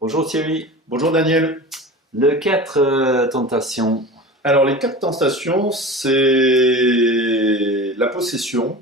Bonjour Thierry. Bonjour Daniel. Le 4 tentations. Alors les quatre tentations, c'est la possession,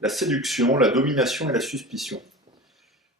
la séduction, la domination et la suspicion.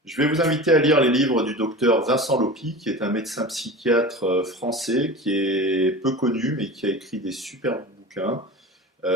Je vais vous inviter à lire les livres du docteur Vincent Lopi, qui est un médecin psychiatre français, qui est peu connu, mais qui a écrit des superbes bouquins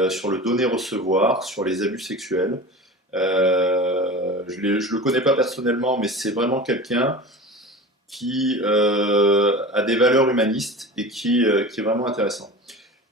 sur le donner-recevoir, sur les abus sexuels. Je ne le connais pas personnellement, mais c'est vraiment quelqu'un qui a des valeurs humanistes et qui est vraiment intéressant.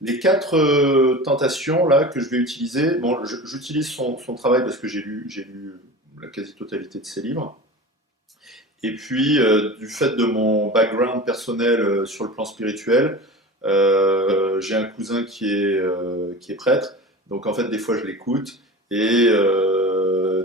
Les quatre tentations là que je vais utiliser, bon, j'utilise son travail parce que j'ai lu la quasi-totalité de ses livres. Et puis, du fait de mon background personnel sur le plan spirituel, j'ai un cousin qui est prêtre, donc en fait, des fois, je l'écoute. Et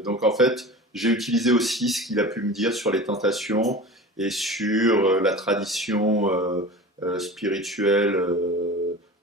donc en fait, j'ai utilisé aussi ce qu'il a pu me dire sur les tentations et sur la tradition spirituelle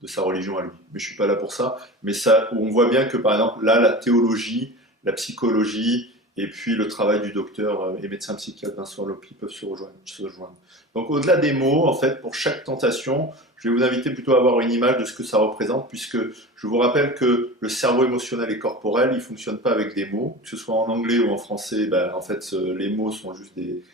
de sa religion à lui. Mais je suis pas là pour ça. Mais ça, on voit bien que par exemple là, la théologie, la psychologie et puis le travail du docteur et médecin psychiatre Vincent Lopi peuvent se rejoindre. Donc au-delà des mots, en fait, pour chaque tentation, je vais vous inviter plutôt à avoir une image de ce que ça représente, puisque je vous rappelle que le cerveau émotionnel et corporel, il ne fonctionne pas avec des mots, que ce soit en anglais ou en français. Ben, en fait, les mots sont juste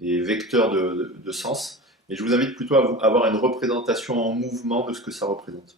des vecteurs de sens. Et je vous invite plutôt à avoir une représentation en mouvement de ce que ça représente.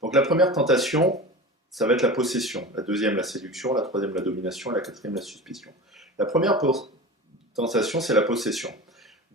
Donc la première tentation, ça va être la possession. La deuxième, la séduction. La troisième, la domination. Et la quatrième, la suspicion. La première tentation, c'est la possession.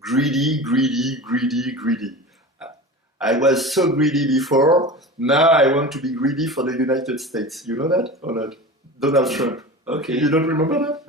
Greedy, greedy, greedy, greedy. I was so greedy before, now I want to be greedy for the United States. You know that or not? Donald Trump. Okay. You don't remember that?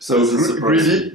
So Greedy.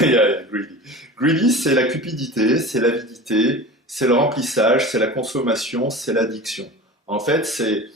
yeah, greedy. Greedy, c'est la cupidité, c'est l'avidité, c'est le remplissage, c'est la consommation, c'est l'addiction. En fait, c'est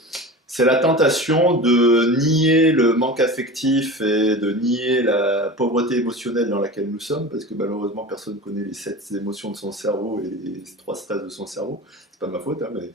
la tentation de nier le manque affectif et de nier la pauvreté émotionnelle dans laquelle nous sommes, parce que malheureusement personne ne connaît les 7 émotions de son cerveau et les 3 stress de son cerveau. C'est pas de ma faute, hein, mais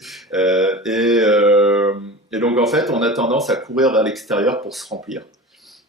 et donc en fait, on a tendance à courir vers l'extérieur pour se remplir.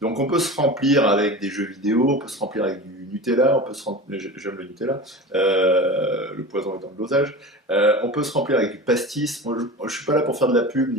Donc on peut se remplir avec des jeux vidéo, on peut se remplir avec du Nutella, j'aime le Nutella, le poison est dans le dosage. On peut se remplir avec du pastis. Moi, je ne suis pas là pour faire de la pub,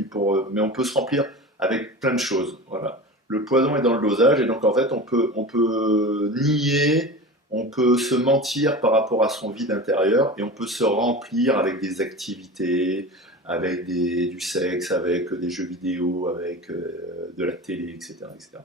mais on peut se remplir avec plein de choses. Voilà. Le poison est dans le dosage, et donc en fait on peut nier, on peut se mentir par rapport à son vide intérieur, et on peut se remplir avec des activités, avec du sexe, avec des jeux vidéo, avec de la télé, etc., etc.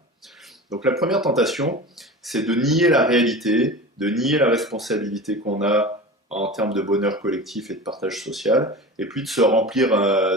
Donc la première tentation, c'est de nier la réalité, de nier la responsabilité qu'on a en termes de bonheur collectif et de partage social, et puis de se remplir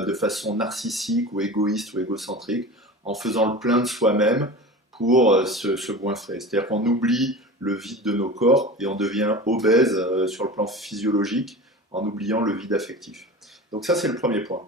de façon narcissique ou égoïste ou égocentrique en faisant le plein de soi-même pour se goinfrer. C'est-à-dire qu'on oublie le vide de nos corps et on devient obèse sur le plan physiologique en oubliant le vide affectif. Donc ça, c'est le premier point.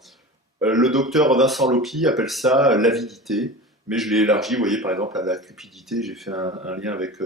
Le docteur Vincent Lopi appelle ça l'avidité, mais je l'ai élargi, vous voyez, par exemple, à la cupidité. J'ai fait un lien avec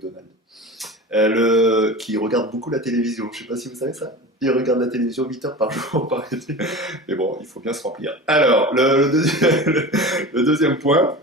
Donald, qui regarde beaucoup la télévision. Je ne sais pas si vous savez ça. Il regarde la télévision 8 heures par jour, paraît-il. Mais bon, il faut bien se remplir. Alors, le deuxième point,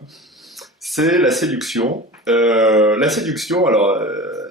c'est la séduction. La séduction, alors,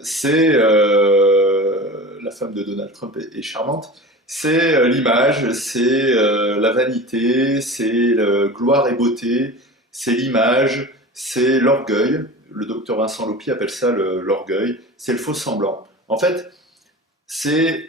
c'est... la femme de Donald Trump est charmante. C'est l'image, c'est la vanité, c'est gloire et beauté, c'est l'image, c'est l'orgueil. Le docteur Vincent Lopi appelle ça l'orgueil. C'est le faux semblant. En fait, c'est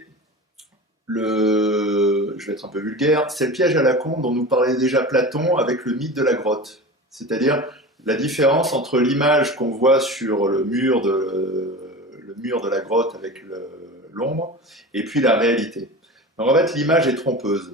je vais être un peu vulgaire, c'est le piège à la con dont nous parlait déjà Platon avec le mythe de la grotte. C'est-à-dire la différence entre l'image qu'on voit sur le mur de la grotte avec l'ombre et puis la réalité. Donc en fait, l'image est trompeuse.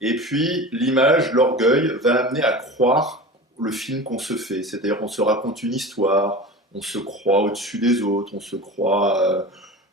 Et puis, l'image, l'orgueil, va amener à croire le film qu'on se fait. C'est-à-dire qu'on se raconte une histoire, on se croit au-dessus des autres, on se croit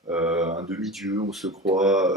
un demi-dieu, on se croit,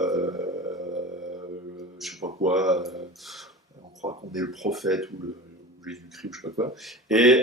je sais pas quoi, on croit qu'on est le prophète ou Jésus-Christ ou je sais pas quoi. Et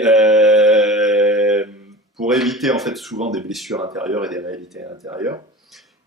pour éviter en fait souvent des blessures intérieures et des réalités intérieures,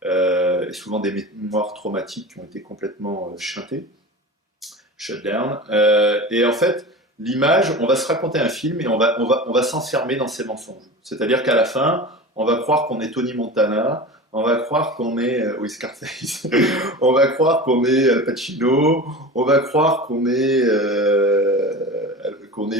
et souvent des mémoires traumatiques qui ont été complètement shut down. Et en fait, l'image, on va se raconter un film et on va s'enfermer dans ces mensonges. C'est-à-dire qu'à la fin, on va croire qu'on est Tony Montana, on va croire qu'on est, oui, Scarface, on va croire qu'on est Al Pacino, on va croire qu'on est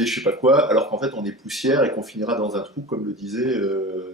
je sais pas quoi, alors qu'en fait on est poussière et qu'on finira dans un trou, comme le disait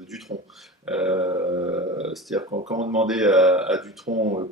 Dutronc. C'est-à-dire quand on demandait à Dutronc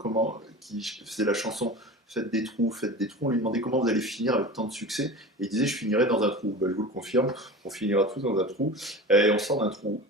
qui faisait la chanson faites des trous, on lui demandait comment vous allez finir avec tant de succès, et il disait je finirai dans un trou. Ben, je vous le confirme, on finira tous dans un trou, et on sort d'un trou.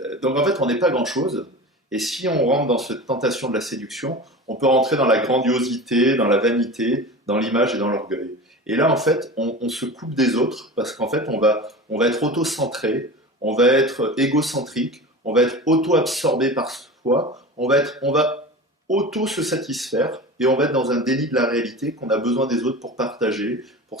Donc en fait on n'est pas grand-chose, et si on rentre dans cette tentation de la séduction, on peut rentrer dans la grandiosité, dans la vanité, dans l'image et dans l'orgueil. Et là en fait on se coupe des autres, parce qu'en fait on va être auto-centré, on va être égocentrique, on va être auto-absorbé par soi, on va auto se satisfaire et on va être dans un déni de la réalité qu'on a besoin des autres pour partager, pour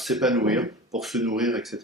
s'épanouir, pour se nourrir, etc.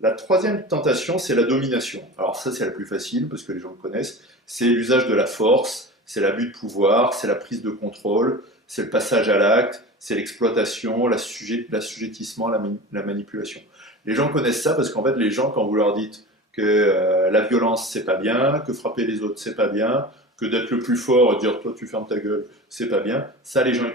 La troisième tentation, c'est la domination. Alors ça, c'est la plus facile parce que les gens le connaissent. C'est l'usage de la force, c'est l'abus de pouvoir, c'est la prise de contrôle, c'est le passage à l'acte, c'est l'exploitation, l'assujettissement, la manipulation. Les gens connaissent ça parce qu'en fait, les gens, quand vous leur dites que la violence, c'est pas bien, que frapper les autres, c'est pas bien, que d'être le plus fort et dire toi tu fermes ta gueule, c'est pas bien, ça les gens ils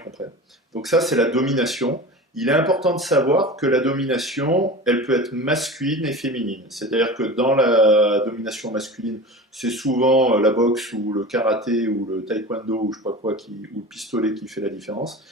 comprennent. Donc ça c'est la domination. Il est important de savoir que la domination, elle peut être masculine et féminine. C'est-à-dire que dans la domination masculine, c'est souvent la boxe ou le karaté ou le taekwondo ou je sais pas quoi, ou le pistolet qui fait la différence.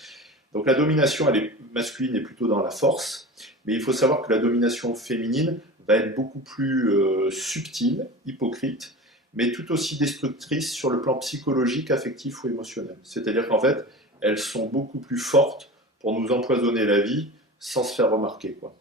Donc la domination, elle est masculine et plutôt dans la force, mais il faut savoir que la domination féminine va être beaucoup plus subtile, hypocrite, mais tout aussi destructrices sur le plan psychologique, affectif ou émotionnel. C'est-à-dire qu'en fait, elles sont beaucoup plus fortes pour nous empoisonner la vie sans se faire remarquer, quoi.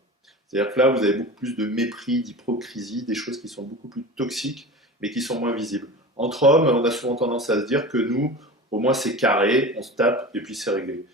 C'est-à-dire que là, vous avez beaucoup plus de mépris, d'hypocrisie, des choses qui sont beaucoup plus toxiques, mais qui sont moins visibles. Entre hommes, on a souvent tendance à se dire que nous, au moins c'est carré, on se tape et puis c'est réglé.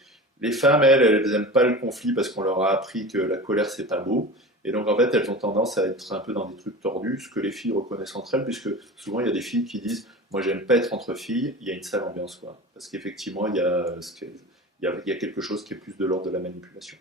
Les femmes, elles n'aiment pas le conflit parce qu'on leur a appris que la colère, c'est pas beau. Et donc, en fait, elles ont tendance à être un peu dans des trucs tordus, ce que les filles reconnaissent entre elles, puisque souvent, il y a des filles qui disent « Moi, j'aime pas être entre filles, il y a une sale ambiance, quoi. » Parce qu'effectivement, il y a quelque chose qui est plus de l'ordre de la manipulation.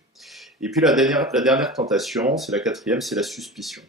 Et puis, la dernière tentation, c'est la quatrième, c'est la suspicion.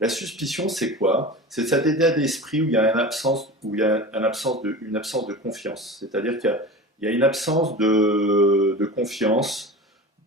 La suspicion, c'est quoi? C'est cet état d'esprit où il y a une absence de confiance. C'est-à-dire qu'il y a une absence de confiance,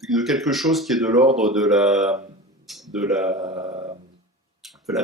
de quelque chose qui est de l'ordre de la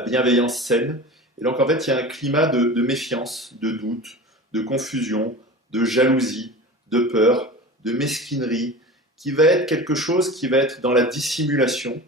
bienveillance saine. Et donc en fait, il y a un climat de méfiance, de doute, de confusion, de jalousie, de peur, de mesquinerie, qui va être quelque chose qui va être dans la dissimulation,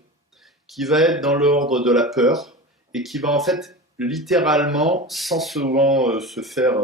qui va être dans l'ordre de la peur, et qui va en fait littéralement, sans souvent se faire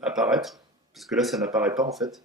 apparaître, parce que là ça n'apparaît pas en fait,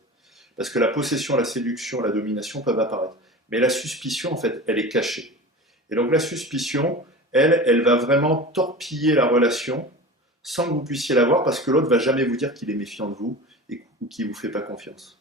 parce que la possession, la séduction, la domination peuvent apparaître. Mais la suspicion en fait, elle est cachée. Et donc la suspicion, elle va vraiment torpiller la relation sans que vous puissiez la voir parce que l'autre va jamais vous dire qu'il est méfiant de vous ou qu'il ne vous fait pas confiance.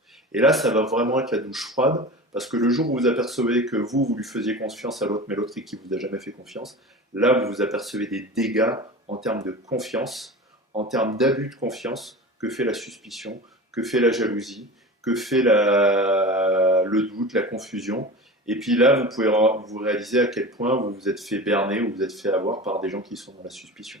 Et là, ça va vraiment être la douche froide parce que le jour où vous apercevez que vous lui faisiez confiance à l'autre, mais l'autre qui vous a jamais fait confiance, là, vous vous apercevez des dégâts en termes de confiance, en termes d'abus de confiance que fait la suspicion, que fait la jalousie, que fait le doute, la confusion. Et puis là, vous pouvez vous réaliser à quel point vous vous êtes fait berner ou vous êtes fait avoir par des gens qui sont dans la suspicion.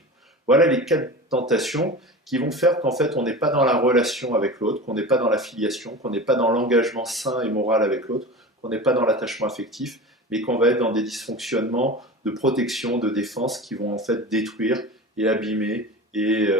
Voilà les 4 tentations qui vont faire qu'en fait, on n'est pas dans la relation avec l'autre, qu'on n'est pas dans la filiation, qu'on n'est pas dans l'engagement sain et moral avec l'autre, qu'on n'est pas dans l'attachement affectif, mais qu'on va être dans des dysfonctionnements de protection, de défense qui vont en fait détruire et abîmer et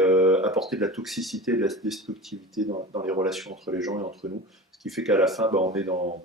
apporter de la toxicité et de la destructivité dans les relations entre les gens et entre nous, ce qui fait qu'à la fin, on est dans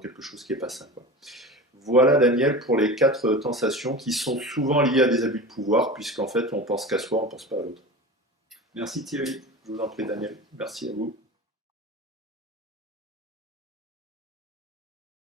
quelque chose qui n'est pas sain, quoi. Voilà Daniel pour les 4 tentations qui sont souvent liées à des abus de pouvoir, puisqu'en fait on pense qu'à soi, on ne pense pas à l'autre. Merci Thierry. Je vous en prie Daniel, merci à vous.